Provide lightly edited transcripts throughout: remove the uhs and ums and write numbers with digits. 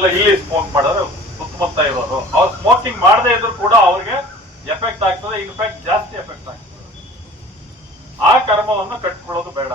ಎಲ್ಲ ಇಲ್ಲಿ ಸ್ಮೋಕ್ ಮಾಡೋರು ಸುತ್ತಮುತ್ತ ಇರೋರು, ಅವ್ರು ಸ್ಮೋಕಿಂಗ್ ಮಾಡದೇ ಇದ್ರು ಕೂಡ ಅವ್ರಿಗೆ ಎಫೆಕ್ಟ್ ಆಗ್ತದೆ, ಇನ್ಫ್ಯಾಕ್ಟ್ ಜಾಸ್ತಿ ಎಫೆಕ್ಟ್ ಆಗ್ತದೆ. ಆ ಕರ್ಮವನ್ನು ಕಟ್ಕೊಳ್ಳೋದು ಬೇಡ.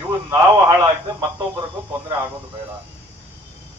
ಇವು ನಾವು ಹಾಳಾಗದೆ ಮತ್ತೊಬ್ಬರಿಗೂ ತೊಂದರೆ ಆಗೋದು ಬೇಡ.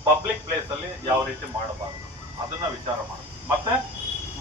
ಪಬ್ಲಿಕ್ ಪ್ಲೇಸ್ ಅಲ್ಲಿ ಯಾವ ರೀತಿ ಮಾಡಬಾರದು ಅದನ್ನ ವಿಚಾರ ಮಾಡಬೇಕು. ಮತ್ತೆ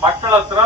ಮಕ್ಕಳ ಹತ್ರ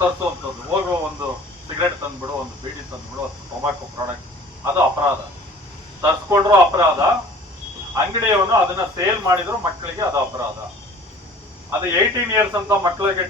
ತರಿಸುವಂಥದ್ದು, ಹೋಗೋ ಒಂದು ಸಿಗರೇಟ್ ತಂದ್ಬಿಡು, ಒಂದು ಬೀಡಿ ತಂದ್ಬಿಡು, ಅಥವಾ ಟೊಮ್ಯಾಕೊ ಪ್ರಾಡಕ್ಟ್, ಅದು ಅಪರಾಧ. ತರಿಸ್ಕೊಂಡ್ರು ಅಪರಾಧ, ಅಂಗಡಿಯವನು ಅದನ್ನ ಸೇಲ್ ಮಾಡಿದ್ರು ಮಕ್ಕಳಿಗೆ ಅದು ಅಪರಾಧ. ಅದು 18 years ಅಂತ ಮಕ್ಕಳಿಗೆ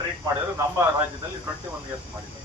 ಟ್ರೀಟ್ ಮಾಡಿದ್ರೆ ನಮ್ಮ ರಾಜ್ಯದಲ್ಲಿ 21 years ಮಾಡಿದ್ದಾರೆ.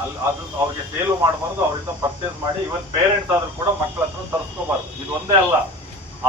ಅಲ್ಲಿ ಅದು ಅವ್ರಿಗೆ ಸೇಲು ಮಾಡಬಾರ್ದು, ಅವರಿಂದ ಪರ್ಚೇಸ್ ಮಾಡಿ. ಇವನ್ ಪೇರೆಂಟ್ಸ್ ಆದ್ರೂ ಕೂಡ ಮಕ್ಕಳ ಹತ್ರ ತರಿಸ್ಕೋಬಾರ್ದು. ಇದು ಒಂದೇ ಅಲ್ಲ,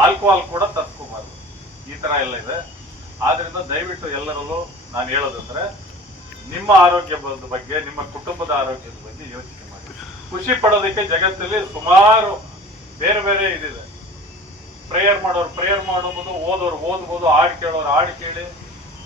ಆಲ್ಕೋಹಾಲ್ ಕೂಡ ತರಿಸ್ಕೋಬಾರ್ದು. ಈ ತರ ಎಲ್ಲ ಇದೆ. ಆದ್ರಿಂದ ದಯವಿಟ್ಟು ಎಲ್ಲರಲ್ಲೂ ನಾನು ಹೇಳೋದಂದ್ರೆ, ನಿಮ್ಮ ಆರೋಗ್ಯದ ಬಗ್ಗೆ, ನಿಮ್ಮ ಕುಟುಂಬದ ಆರೋಗ್ಯದ ಬಗ್ಗೆ ಯೋಚನೆ ಮಾಡಿ. ಖುಷಿ ಪಡೋದಕ್ಕೆ ಜಗತ್ತಲ್ಲಿ ಸುಮಾರು ಬೇರೆ ಬೇರೆ ಇದಿದೆ. ಪ್ರೇಯರ್ ಮಾಡೋರು ಪ್ರೇಯರ್ ಮಾಡಬಹುದು, ಓದೋರು ಓದ್ಬೋದು, ಹಾಡು ಕೇಳೋರು ಹಾಡು ಕೇಳಿ,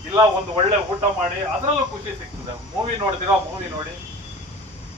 ಇಲ್ಲ ಒಂದು ಒಳ್ಳೆ ಊಟ ಮಾಡಿ, ಅದರಲ್ಲೂ ಖುಷಿ ಸಿಗ್ತದೆ. ಮೂವಿ ನೋಡ್ತೀರಾ, ಮೂವಿ ನೋಡಿ,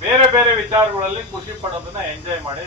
ಬೇರೆ ಬೇರೆ ವಿಚಾರಗಳಲ್ಲಿ ಖುಷಿ ಪಡೋದನ್ನ ಎಂಜಾಯ್ ಮಾಡಿ.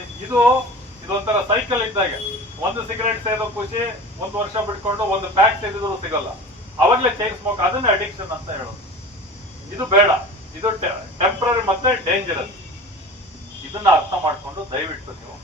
ಇದೊಂಥರ ಸೈಕಲ್ ಇದ್ದಾಗೆ. ಒಂದು ಸಿಗರೇಟ್ ಸೇದೋ ಖುಷಿ 1 ವರ್ಷ ಬಿಟ್ಕೊಂಡು ಒಂದು ಪ್ಯಾಕ್ ಸೇದಿದ್ರು ಸಿಗಲ್ಲ. ಅವಾಗಲೇ ಚೈನ್ ಸ್ಮೋಕ್, ಅದನ್ನ ಅಡಿಕ್ಷನ್ ಅಂತ ಹೇಳೋದು. ಇದು ಬೇಡ, ಇದು ಟೆಂಪ್ರರಿ ಮತ್ತೆ ಡೇಂಜರಸ್. ಇದನ್ನ ಅರ್ಥ ಮಾಡ್ಕೊಂಡು ದಯವಿಟ್ಟು ನೀವು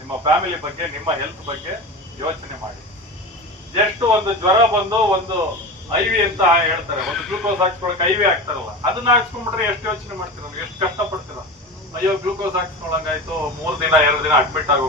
ನಿಮ್ಮ ಫ್ಯಾಮಿಲಿ ಬಗ್ಗೆ, ನಿಮ್ಮ ಹೆಲ್ತ್ ಬಗ್ಗೆ ಯೋಚನೆ ಮಾಡಿ. ಜಸ್ಟ್ ಒಂದು ಜ್ವರ ಬಂದು ಒಂದು IV ಅಂತ ಹೇಳ್ತಾರೆ, ಒಂದು ಗ್ಲೂಕೋಸ್ ಹಾಕ್ಸ್ಕೊಳಕ್ IV ಹಾಕ್ತಾರಲ್ಲ, ಅದನ್ನ ಹಾಕ್ಸ್ಕೊಂಡ್ಬಿಟ್ರೆ ಎಷ್ಟು ಯೋಚನೆ ಮಾಡ್ತೀರ, ಎಷ್ಟು ಕಷ್ಟ ಪಡ್ತೀರ. ಅಯ್ಯೋ ಗ್ಲೂಕೋಸ್ ಹಾಕ್ಸ್ಕೊಳಂಗಾಯ್ತು, 3 ದಿನ 2 ದಿನ ಅಡ್ಮಿಟ್ ಆಗೋ.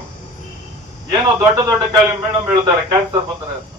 ಏನೋ ದೊಡ್ಡ ದೊಡ್ಡ ಕಾಯಿಲೆ ಮೇಡಮ್ ಹೇಳ್ತಾರೆ, ಕ್ಯಾನ್ಸರ್ ಬಂದ್ರೆ ಅಂತ.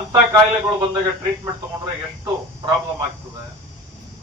ಅಂತ ಕಾಯಿಲೆಗಳು ಬಂದಾಗ ಟ್ರೀಟ್ಮೆಂಟ್ ತಗೊಂಡ್ರೆ ಎಷ್ಟು ಪ್ರಾಬ್ಲಮ್ ಆಗ್ತದೆ.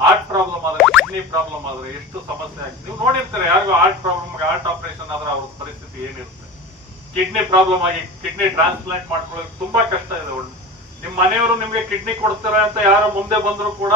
ಹಾರ್ಟ್ ಪ್ರಾಬ್ಲಮ್ ಆದ್ರೆ, ಕಿಡ್ನಿ ಪ್ರಾಬ್ಲಮ್ ಆದ್ರೆ ಎಷ್ಟು ಸಮಸ್ಯೆ ಆಗ್ತದೆ. ನೀವು ನೋಡಿರ್ತಾರೆ, ಯಾರಿಗೂ ಹಾರ್ಟ್ ಪ್ರಾಬ್ಲಮ್, ಹಾರ್ಟ್ ಆಪರೇಷನ್ ಆದ್ರೆ ಅವ್ರ ಪರಿಸ್ಥಿತಿ ಏನಿರುತ್ತೆ. ಕಿಡ್ನಿ ಪ್ರಾಬ್ಲಮ್ ಆಗಿ ಕಿಡ್ನಿ ಟ್ರಾನ್ಸ್ಪ್ಲಾಂಟ್ ಮಾಡ್ಕೊಳ್ಳೋಕೆ ತುಂಬಾ ಕಷ್ಟ ಇದೆ. ನಿಮ್ ಮನೆಯವರು ನಿಮ್ಗೆ ಕಿಡ್ನಿ ಕೊಡ್ತಾರೆ ಅಂತ ಯಾರೋ ಮುಂದೆ ಬಂದ್ರು ಕೂಡ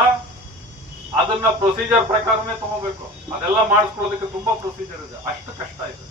ಅದನ್ನ ಪ್ರೊಸೀಜರ್ ಪ್ರಕಾರನೇ ತಗೋಬೇಕು. ಅದೆಲ್ಲ ಮಾಡಿಸ್ಕೊಳ್ಳೋದಕ್ಕೆ ತುಂಬಾ ಪ್ರೊಸೀಜರ್ ಇದೆ, ಅಷ್ಟು ಕಷ್ಟ ಇದೆ.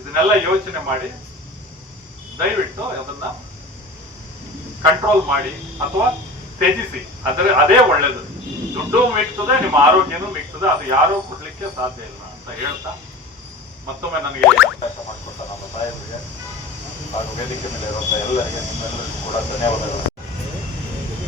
ಇದನ್ನೆಲ್ಲ ಯೋಚನೆ ಮಾಡಿ ದಯವಿಟ್ಟು ಅದನ್ನ ಕಂಟ್ರೋಲ್ ಮಾಡಿ ಅಥವಾ ತ್ಯಜಿಸಿ. ಅದೇ ಒಳ್ಳೇದು. ದುಡ್ಡು ಮಿಗ್ತದೆ, ನಿಮ್ಮ ಆರೋಗ್ಯನೂ ಮಿಗ್ತದೆ. ಅದು ಯಾರೂ ಕೊಡ್ಲಿಕ್ಕೆ ಸಾಧ್ಯ ಇಲ್ಲ ಅಂತ ಹೇಳ್ತಾ, ಮತ್ತೊಮ್ಮೆ ನನಗೆ ಅವಕಾಶ ಮಾಡಿಕೊಟ್ಟ ನಮ್ಮ ತಾಯಿಯವರಿಗೆ ಹಾಗೂ ವೇದಿಕೆ ಮೇಲೆ ಇರುವಂತಹ ಎಲ್ಲರಿಗೆ, ನಿಮ್ಮೆಲ್ಲರಿಗೂ ಕೂಡ ಧನ್ಯವಾದಗಳು.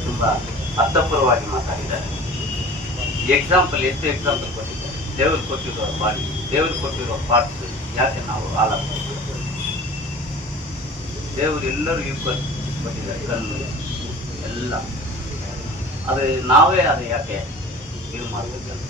ತುಂಬಾ ಅರ್ಥಪೂರ್ವವಾಗಿ ಮಾತಾಡಿದ್ದಾರೆ. ಎಕ್ಸಾಂಪಲ್ ಎಷ್ಟು ಎಕ್ಸಾಂಪಲ್ ಕೊಟ್ಟಿದ್ದಾರೆ. ದೇವರು ಕೊಟ್ಟಿರುವ ಬಾಡಿ, ದೇವರು ಕೊಟ್ಟಿರುವ ಪಾರ್ಟ್ಸ್ ಯಾಕೆ ನಾವು ಆಲಾಪಿಸ್ತೀವಿ? ದೇವರು ಎಲ್ಲರೂ ಈಕ್ವಲ್ ಕೊಟ್ಟಿದ್ದಾರೆ, ಕಣ್ಣು ಎಲ್ಲ. ಅದು ನಾವೇ ಅದು ಯಾಕೆ ಇದು ಮಾಡಬೇಕಂತ.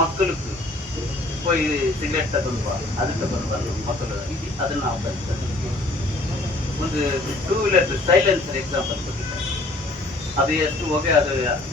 ಮಕ್ಕಳು ಹೋಗಿ ಸಿಗರೇಟ್ ತಗೊಂಡು ಅದು ತಗೊಂಡು ಮಕ್ಕಳು ಅದನ್ನು ನಾವು ಕಲಿಸ್ತಾರೆ. ಒಂದು 2 wheeler ಸೈಲೆನ್ಸರ್ ಎಕ್ಸಾಂಪಲ್ ಕೊಟ್ಟಿದ್ದಾರೆ. ಅದು ಎಷ್ಟು ಹೊಗೆ, ಅದು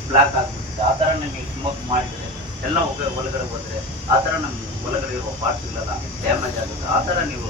ಬ್ಲ್ಯಾಕ್ ಆಗ್ಬಿಡುತ್ತೆ. ಆ ಥರ ನಮಗೆ ಸ್ಮೋಕ್ ಮಾಡಿದರೆ ಎಲ್ಲ ಹೊಗೆ ಒಳಗಡೆ ಹೋದರೆ ಆ ಥರ ನಮ್ಮ ಒಳಗಡೆ ಇರುವ ಪಾರ್ಟ್ಸ್ಗಳೆಲ್ಲ ಡ್ಯಾಮೇಜ್ ಆಗುತ್ತೆ. ಆ ಥರ ನೀವು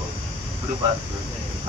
ಬಿಡಬಾರ್ದು.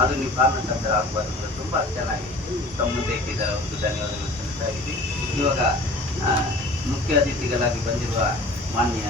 ಅದು ನೀವು ಕಾರಣಕರ್ತರ ಆಗಬಾರ್ದು. ತುಂಬ ಚೆನ್ನಾಗಿ ತಮ್ಮ ಮುಂದೆ ಇಟ್ಟಿದ್ದಾರೆ. ಒಂದು ಧನ್ಯವಾದಗಳು ಸಲ್ಲಿಸ್ತಾ ಇದ್ದೀವಿ. ಇವಾಗ ಮುಖ್ಯ ಅತಿಥಿಗಳಾಗಿ ಬಂದಿರುವ ಮಾನ್ಯ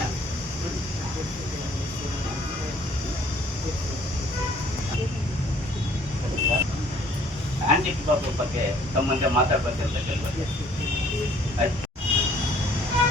ಆಂಟಿ ಟಿಬಾಕೋ ಬಗ್ಗೆ ತಮ್ಮ ಮುಂದೆ ಮಾತಾಡ್ಬೇಕಂತ ಕೇಳ್ಬೇಕು.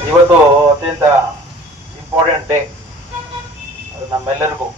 ಇವತ್ತು ಅತ್ಯಂತ ಇಂಪಾರ್ಟೆಂಟ್ ಡೇ. ಅದು ನಮ್ಮೆಲ್ಲರಿಗೂ,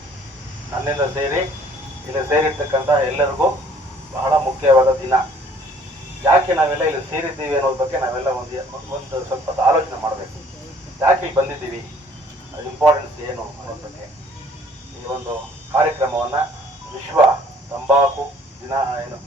ನನ್ನಿಂದ ಸೇರಿ ಇಲ್ಲಿ ಸೇರಿರ್ತಕ್ಕಂಥ ಎಲ್ಲರಿಗೂ ಬಹಳ ಮುಖ್ಯವಾದ ದಿನ. ಯಾಕೆ ನಾವೆಲ್ಲ ಇಲ್ಲಿ ಸೇರಿದ್ದೀವಿ ಅನ್ನೋದ್ರ ಬಗ್ಗೆ ನಾವೆಲ್ಲ ಒಂದು ಸ್ವಲ್ಪ ಆಲೋಚನೆ ಮಾಡಬೇಕು. ಯಾಕೆ ಇಲ್ಲಿ ಬಂದಿದ್ದೀವಿ, ಅದು ಇಂಪಾರ್ಟೆನ್ಸ್ ಏನು ಅನ್ನೋದ್ರ ಬಗ್ಗೆ. ಈ ಒಂದು ಕಾರ್ಯಕ್ರಮವನ್ನು ವಿಶ್ವ ತಂಬಾಕು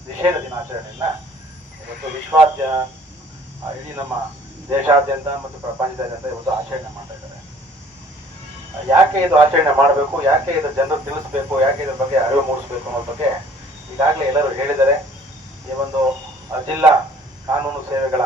ನಿಷೇಧ ದಿನಾಚರಣೆಯನ್ನ ಇವತ್ತು ಇಡೀ ನಮ್ಮ ದೇಶಾದ್ಯಂತ ಮತ್ತು ಪ್ರಪಂಚದಾದ್ಯಂತ ಇವತ್ತು ಆಚರಣೆ ಮಾಡ್ತಾ ಇದ್ದಾರೆ. ಯಾಕೆ ಇದು ಆಚರಣೆ ಮಾಡಬೇಕು, ಯಾಕೆ ಇದು ಜನರಿಗೆ ತಿಳಿಸ್ಬೇಕು, ಯಾಕೆ ಇದ್ರ ಬಗ್ಗೆ ಅರಿವು ಮೂಡಿಸ್ಬೇಕು ಅನ್ನೋದ್ರ ಬಗ್ಗೆ ಈಗಾಗಲೇ ಎಲ್ಲರೂ ಹೇಳಿದ್ದಾರೆ. ಈ ಒಂದು ಜಿಲ್ಲಾ ಕಾನೂನು ಸೇವೆಗಳ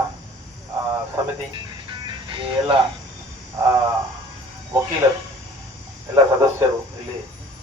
ಸಮಿತಿ, ಈ ಎಲ್ಲ ವಕೀಲರು, ಎಲ್ಲ ಸದಸ್ಯರು ಇಲ್ಲಿ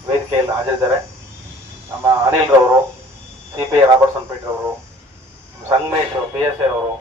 ವೇದಿಕೆಯಲ್ಲಿ ಹಾಜರಿದ್ದಾರೆ. ನಮ್ಮ ಅನಿಲ್ ರವರು, CPI ರಾಬರ್ಟ್ಸನ್ ಪೇಟ್ ಅವರು, ಸಂಗಮೇಶ್ PSI ಅವರು,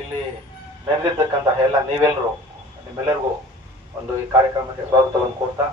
ಇಲ್ಲಿ ನೆರೆದಿರ್ತಕ್ಕಂತಹ ಎಲ್ಲ ನೀವೆಲ್ಲರೂ, ನಿಮ್ಮೆಲ್ಲರಿಗೂ ಒಂದು ಈ ಕಾರ್ಯಕ್ರಮಕ್ಕೆ ಸ್ವಾಗತವನ್ನು ಕೊಡ್ತಾ,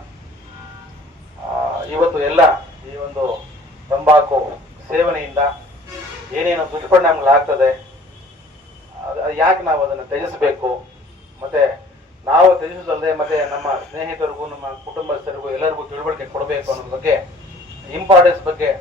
ಇವತ್ತು ಎಲ್ಲ ಈ ಒಂದು ತಂಬಾಕು ಸೇವನೆಯಿಂದ ಏನೇನು ದುಷ್ಪರಿಣಾಮಗಳಾಗ್ತದೆ, ಯಾಕೆ ನಾವು ಅದನ್ನು ತ್ಯಜಿಸಬೇಕು, ಮತ್ತೆ ನಾವು ತ್ಯಜಿಸೋದಲ್ಲದೆ ಮತ್ತೆ ನಮ್ಮ ಸ್ನೇಹಿತರಿಗೂ, ನಮ್ಮ ಕುಟುಂಬಸ್ಥರಿಗೂ ಎಲ್ಲರಿಗೂ ತಿಳುವಳಿಕೆ ಕೊಡಬೇಕು ಅನ್ನೋದ್ರ ಬಗ್ಗೆ, ಇಂಪಾರ್ಟೆನ್ಸ್ ಬಗ್ಗೆ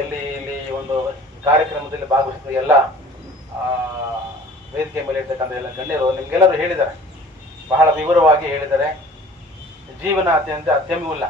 ಇಲ್ಲಿ ಒಂದು ಕಾರ್ಯಕ್ರಮದಲ್ಲಿ ಭಾಗವಹಿಸಿದ ಎಲ್ಲ ವೇದಿಕೆ ಮೇಲೆ ಇರ್ತಕ್ಕಂಥ ಎಲ್ಲ ಗಣ್ಯರು ನಿಮ್ಗೆಲ್ಲರೂ ಹೇಳಿದ್ದಾರೆ, ಬಹಳ ವಿವರವಾಗಿ ಹೇಳಿದ್ದಾರೆ. ಜೀವನ ಅತ್ಯಮೂಲ್ಯ.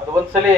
ಅದು ಒಂದ್ಸಲಿ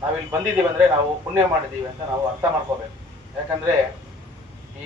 ನಾವಿಲ್ಲಿ ಬಂದಿದ್ದೀವಿ ಅಂದರೆ ನಾವು ಪುಣ್ಯ ಮಾಡಿದ್ದೀವಿ ಅಂತ ನಾವು ಅರ್ಥ ಮಾಡ್ಕೋಬೇಕು. ಯಾಕಂದರೆ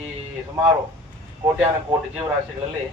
ಈ ಸುಮಾರು ಕೋಟ್ಯಾನು ಕೋಟಿ ಜೀವರಾಶಿಗಳಲ್ಲಿ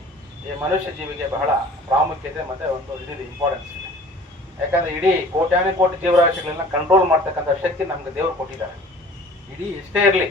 ಈ ಮನುಷ್ಯ ಜೀವಿಗೆ ಬಹಳ ಪ್ರಾಮುಖ್ಯತೆ ಮತ್ತು ಒಂದು ಇದಿದೆ, ಇಂಪಾರ್ಟೆನ್ಸ್ ಇದೆ. ಯಾಕಂದರೆ ಇಡೀ ಕೋಟ್ಯಾನು ಕೋಟಿ ಜೀವರಾಶಿಗಳನ್ನ ಕಂಟ್ರೋಲ್ ಮಾಡ್ತಕ್ಕಂಥ ಶಕ್ತಿ ನಮ್ಗೆ ದೇವರು ಕೊಟ್ಟಿದ್ದಾರೆ. ಇಡೀ ಎಷ್ಟೇ ಇರಲಿ,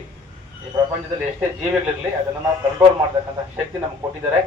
ಈ ಪ್ರಪಂಚದಲ್ಲಿ ಎಷ್ಟೇ ಜೀವಿಗಳಿರಲಿ, ಅದನ್ನು ನಾವು ಕಂಟ್ರೋಲ್ ಮಾಡ್ತಕ್ಕಂಥ ಶಕ್ತಿ ನಮ್ಗೆ ಕೊಟ್ಟಿದ್ದಾರೆ.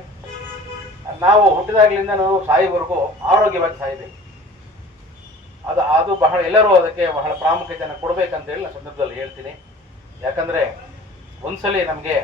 ನಾವು ಹುಟ್ಟಿದಾಗಲಿಂದ ನಾವು ಸಾಯುವವರೆಗೂ ಆರೋಗ್ಯವಾಗಿ ಸಾಯಬೇಕು. ಅದು ಬಹಳ ಎಲ್ಲರೂ ಅದಕ್ಕೆ ಬಹಳ ಪ್ರಾಮುಖ್ಯತೆಯನ್ನು ಕೊಡಬೇಕಂತೇಳಿ ನಾನು ಸಂದರ್ಭದಲ್ಲಿ ಹೇಳ್ತೀನಿ. ಯಾಕಂದರೆ ಒಂದ್ಸಲಿ ನಮಗೆ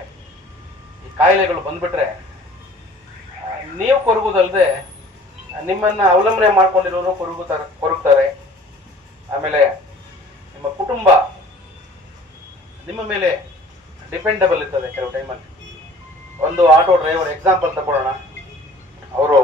ಈ ಕಾಯಿಲೆಗಳು ಬಂದ್ಬಿಟ್ರೆ ನೀವು ಕೊರಗುದಲ್ಲದೆ ನಿಮ್ಮನ್ನು ಅವಲಂಬನೆ ಮಾಡ್ಕೊಂಡಿರೋರು ಕೊರಗ್ತಾರೆ. ಆಮೇಲೆ ನಿಮ್ಮ ಕುಟುಂಬ ನಿಮ್ಮ ಮೇಲೆ ಡಿಪೆಂಡಬಲ್ ಇರ್ತದೆ. ಕೆಲವು ಟೈಮಲ್ಲಿ ಒಂದು ಆಟೋ ಡ್ರೈವರ್ ಎಕ್ಸಾಂಪಲ್ ತಗೊಳ್ಳೋಣ. ಅವರು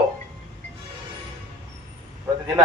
ಪ್ರತಿದಿನ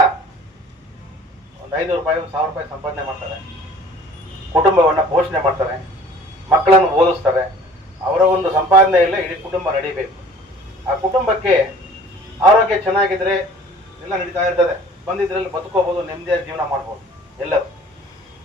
ಒಂದು 500 ರೂಪಾಯಿ 1000 ರೂಪಾಯಿ ಸಂಪಾದನೆ ಮಾಡ್ತಾರೆ, ಕುಟುಂಬವನ್ನು ಪೋಷಣೆ ಮಾಡ್ತಾರೆ, ಮಕ್ಕಳನ್ನು ಓದಿಸ್ತಾರೆ. ಅವರ ಒಂದು ಸಂಪಾದನೆಯಲ್ಲೇ ಇಡೀ ಕುಟುಂಬ ನಡೀಬೇಕು. ಆ ಕುಟುಂಬಕ್ಕೆ ಆರೋಗ್ಯ ಚೆನ್ನಾಗಿದ್ರೆ ಎಲ್ಲ ನಡೀತಾ ಇರ್ತದೆ, ಬಂದಿದ್ರಲ್ಲಿ ಬದುಕೋಬೋದು, ನೆಮ್ಮದಿಯಾಗಿ ಜೀವನ ಮಾಡ್ಬೋದು ಎಲ್ಲರೂ.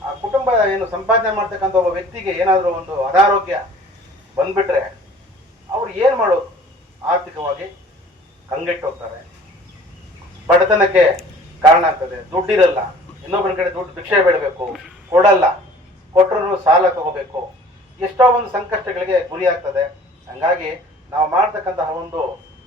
ಆ ಕುಟುಂಬ ಏನು ಸಂಪಾದನೆ ಮಾಡ್ತಕ್ಕಂಥ ಒಬ್ಬ ವ್ಯಕ್ತಿಗೆ ಏನಾದರೂ ಒಂದು ಅನಾರೋಗ್ಯ ಬಂದ್ಬಿಟ್ರೆ ಅವ್ರು ಏನು ಮಾಡೋದು? ಆರ್ಥಿಕವಾಗಿ ಕಂಗೆಟ್ಟು ಹೋಗ್ತಾರೆ, ಬಡತನಕ್ಕೆ ಕಾರಣ ಆಗ್ತದೆ. ದುಡ್ಡಿರಲ್ಲ, ಇನ್ನೊಬ್ಬರ ಕಡೆ ದುಡ್ಡು ಭಿಕ್ಷೆ ಬೇಡಬೇಕು, ಕೊಡಲ್ಲ, ಕೊಟ್ಟರು ಸಾಲ ತಗೋಬೇಕು, ಎಷ್ಟೋ ಒಂದು ಸಂಕಷ್ಟಗಳಿಗೆ ಗುರಿ ಆಗ್ತದೆ. ಹಂಗಾಗಿ ನಾವು ಮಾಡ್ತಕ್ಕಂತಹ ಒಂದು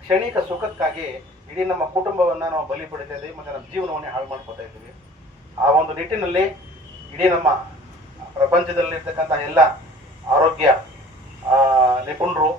ಕ್ಷಣಿಕ ಸುಖಕ್ಕಾಗಿ ಇಡೀ ನಮ್ಮ ಕುಟುಂಬವನ್ನು ನಾವು ಬಲಿ ಪಡಿತಾ ಇದ್ದೀವಿ ಮತ್ತು ನಮ್ಮ ಜೀವನವನ್ನೇ ಹಾಳು ಮಾಡ್ಕೊತಾ ಇದ್ದೀವಿ. ಆ ಒಂದು ನಿಟ್ಟಿನಲ್ಲಿ ಇಡೀ ನಮ್ಮ ಪ್ರಪಂಚದಲ್ಲಿರ್ತಕ್ಕಂಥ ಎಲ್ಲ ಆರೋಗ್ಯ ನಿಪುಣರು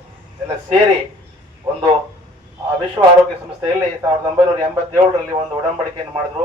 ಎಲ್ಲ ಸೇರಿ ಒಂದು ವಿಶ್ವ ಆರೋಗ್ಯ ಸಂಸ್ಥೆಯಲ್ಲಿ 1987ರಲ್ಲಿ ಒಂದು ಒಡಂಬಡಿಕೆಯನ್ನು ಮಾಡಿದ್ರು,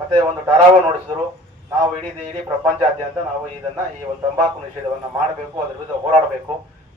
ಮತ್ತೆ ಒಂದು ಠರಾವ ನೋಡಿಸಿದ್ರು. ನಾವು ಇಡೀ ಪ್ರಪಂಚಾದ್ಯಂತ ನಾವು ಈ ಒಂದು ತಂಬಾಕು ನಿಷೇಧವನ್ನು ಮಾಡಬೇಕು, ಅದರ ವಿರುದ್ಧ ಹೋರಾಡಬೇಕು.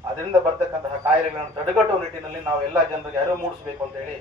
ಅದರಿಂದ ಬರ್ತಕ್ಕಂತಹ ಕಾಯಿಲೆಗಳನ್ನು ತಡೆಗಟ್ಟುವ ನಿಟ್ಟಿನಲ್ಲಿ ನಾವು ಎಲ್ಲ ಜನರಿಗೆ ಅರಿವು ಮೂಡಿಸಬೇಕು ಅಂತೇಳಿ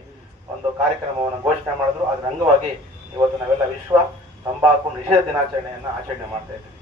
ಒಂದು ಕಾರ್ಯಕ್ರಮವನ್ನು ಘೋಷಣೆ ಮಾಡಿದ್ರು. ಅದರ ಅಂಗವಾಗಿ ಇವತ್ತು ನಾವೆಲ್ಲ ವಿಶ್ವ ತಂಬಾಕು ನಿಷೇಧ ದಿನಾಚರಣೆಯನ್ನು ಆಚರಣೆ ಮಾಡ್ತಾ ಇದ್ದೀವಿ.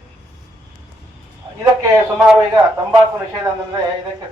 ಇದಕ್ಕೆ ಸುಮಾರು ಈಗ ತಂಬಾಕು ನಿಷೇಧ ಅಂತಂದ್ರೆ ಇದಕ್ಕೆ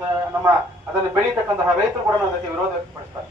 ಅದನ್ನು ಬೆಳೀತಕ್ಕಂತಹ ರೈತರು ಕೂಡ ಅದಕ್ಕೆ ವಿರೋಧ ವ್ಯಕ್ತಪಡಿಸ್ತಾರೆ.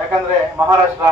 ಯಾಕಂದ್ರೆ ಮಹಾರಾಷ್ಟ್ರ,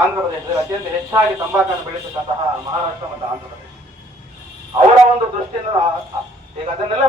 ಆಂಧ್ರ ಪ್ರದೇಶದಲ್ಲಿ ಅತ್ಯಂತ ಹೆಚ್ಚಾಗಿ ತಂಬಾಕನ್ನು ಬೆಳೀತಕ್ಕಂತಹ ಮಹಾರಾಷ್ಟ್ರ ಮತ್ತು ಆಂಧ್ರ ಪ್ರದೇಶ. ಅವರ ಒಂದು ದೃಷ್ಟಿಯಿಂದ ಈಗ ಅದನ್ನೆಲ್ಲ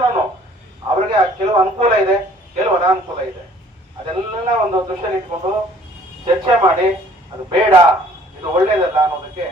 ಅವರಿಗೆ ಕೆಲವು ಅನುಕೂಲ ಇದೆ, ಕೆಲವು ಅನಾನುಕೂಲ ಇದೆ. ಅದೆಲ್ಲ ಒಂದು ದೃಷ್ಟಿಯಲ್ಲಿ ಇಟ್ಕೊಂಡು ಚರ್ಚೆ ಮಾಡಿ ಅದು ಬೇಡ, ಇದು ಒಳ್ಳೇದಲ್ಲ ಅನ್ನೋದಕ್ಕೆ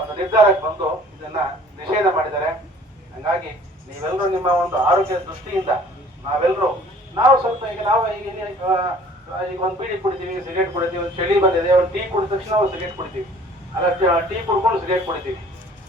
ಒಂದು ನಿರ್ಧಾರಕ್ಕೆ ಬಂದು ಇದನ್ನ ನಿಷೇಧ ಮಾಡಿದ್ದಾರೆ. ಹಂಗಾಗಿ ನೀವೆಲ್ಲರೂ ನಿಮ್ಮ ಒಂದು ಆರೋಗ್ಯದ ದೃಷ್ಟಿಯಿಂದ ನಾವು ಸ್ವಲ್ಪ ಈಗ ಒಂದು ಬೀಡಿ ಕುಡಿತೀವಿ, ಸಿಗರೇಟ್ ಕುಡಿತೀವಿ, ಒಂದು ಚಳಿ ಬಂದಿದೆ, ಒಂದು ಟೀ ಕುಡಿದ ತಕ್ಷಣ ನಾವು ಸಿಗರೇಟ್ ಕುಡಿತೀವಿ, ಅಲ್ಲ ಟೀ ಕುಡ್ಕೊಂಡು ಸಿಗರೇಟ್ ಕುಡಿತೀವಿ.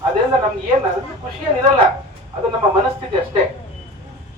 ಅದರಿಂದ ನಮ್ಗೆ ಅದರಿಂದ ಖುಷಿ ಏನಿರಲ್ಲ, ಅದು ನಮ್ಮ ಮನಸ್ಥಿತಿ ಅಷ್ಟೇ.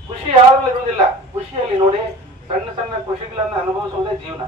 ಖುಷಿ ಯಾವಾಗಲೂ ಇರುವುದಿಲ್ಲ. ಖುಷಿಯಲ್ಲಿ ನೋಡಿ ಸಣ್ಣ ಸಣ್ಣ ಖುಷಿಗಳನ್ನು ಅನುಭವಿಸುವುದೇ ಜೀವನ.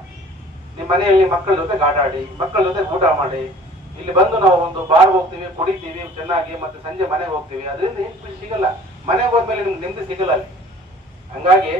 ನಿಮ್ಮ ಮನೆಯಲ್ಲಿ ಮಕ್ಕಳ ಜೊತೆ ಆಟಾಡಿ, ಮಕ್ಕಳ ಜೊತೆ ಊಟ ಮಾಡಿ, ಇಲ್ಲಿ ಬಂದು ನಾವು ಒಂದು ಬಾರ್ ಹೋಗ್ತೀವಿ, ಕುಡಿತೀವಿ ಚೆನ್ನಾಗಿ, ಮತ್ತೆ ಸಂಜೆ ಮನೆಗೆ ಹೋಗ್ತೀವಿ. ಅದರಿಂದ ಏನು ಖುಷಿ ಸಿಗಲ್ಲ. ಮನೆಗೆ ಹೋದ್ಮೇಲೆ ನಿಮ್ಗೆ ನೆಮ್ಮದಿ ಸಿಗಲ್ಲ ಅಲ್ಲಿ. ಹಂಗಾಗಿ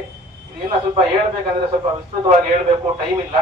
ಇದನ್ನ ಸ್ವಲ್ಪ ಹೇಳ್ಬೇಕಂದ್ರೆ ಸ್ವಲ್ಪ ವಿಸ್ತೃತವಾಗಿ ಹೇಳ್ಬೇಕು, ಟೈಮ್ ಇಲ್ಲ,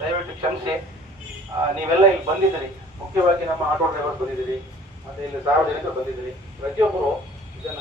ದಯವಿಟ್ಟು ಕ್ಷಮಿಸಿ. ನೀವೆಲ್ಲ ಇಲ್ಲಿ ಬಂದಿದ್ದೀರಿ, ಮುಖ್ಯವಾಗಿ ನಮ್ಮ ಆಟೋ ಡ್ರೈವರ್ಸ್ ಬಂದಿದ್ದೀರಿ, ಮತ್ತೆ ಇಲ್ಲಿ ಸಾರ್ವಜನಿಕರು ಬಂದಿದ್ದೀರಿ. ಪ್ರತಿಯೊಬ್ಬರು ಇದನ್ನು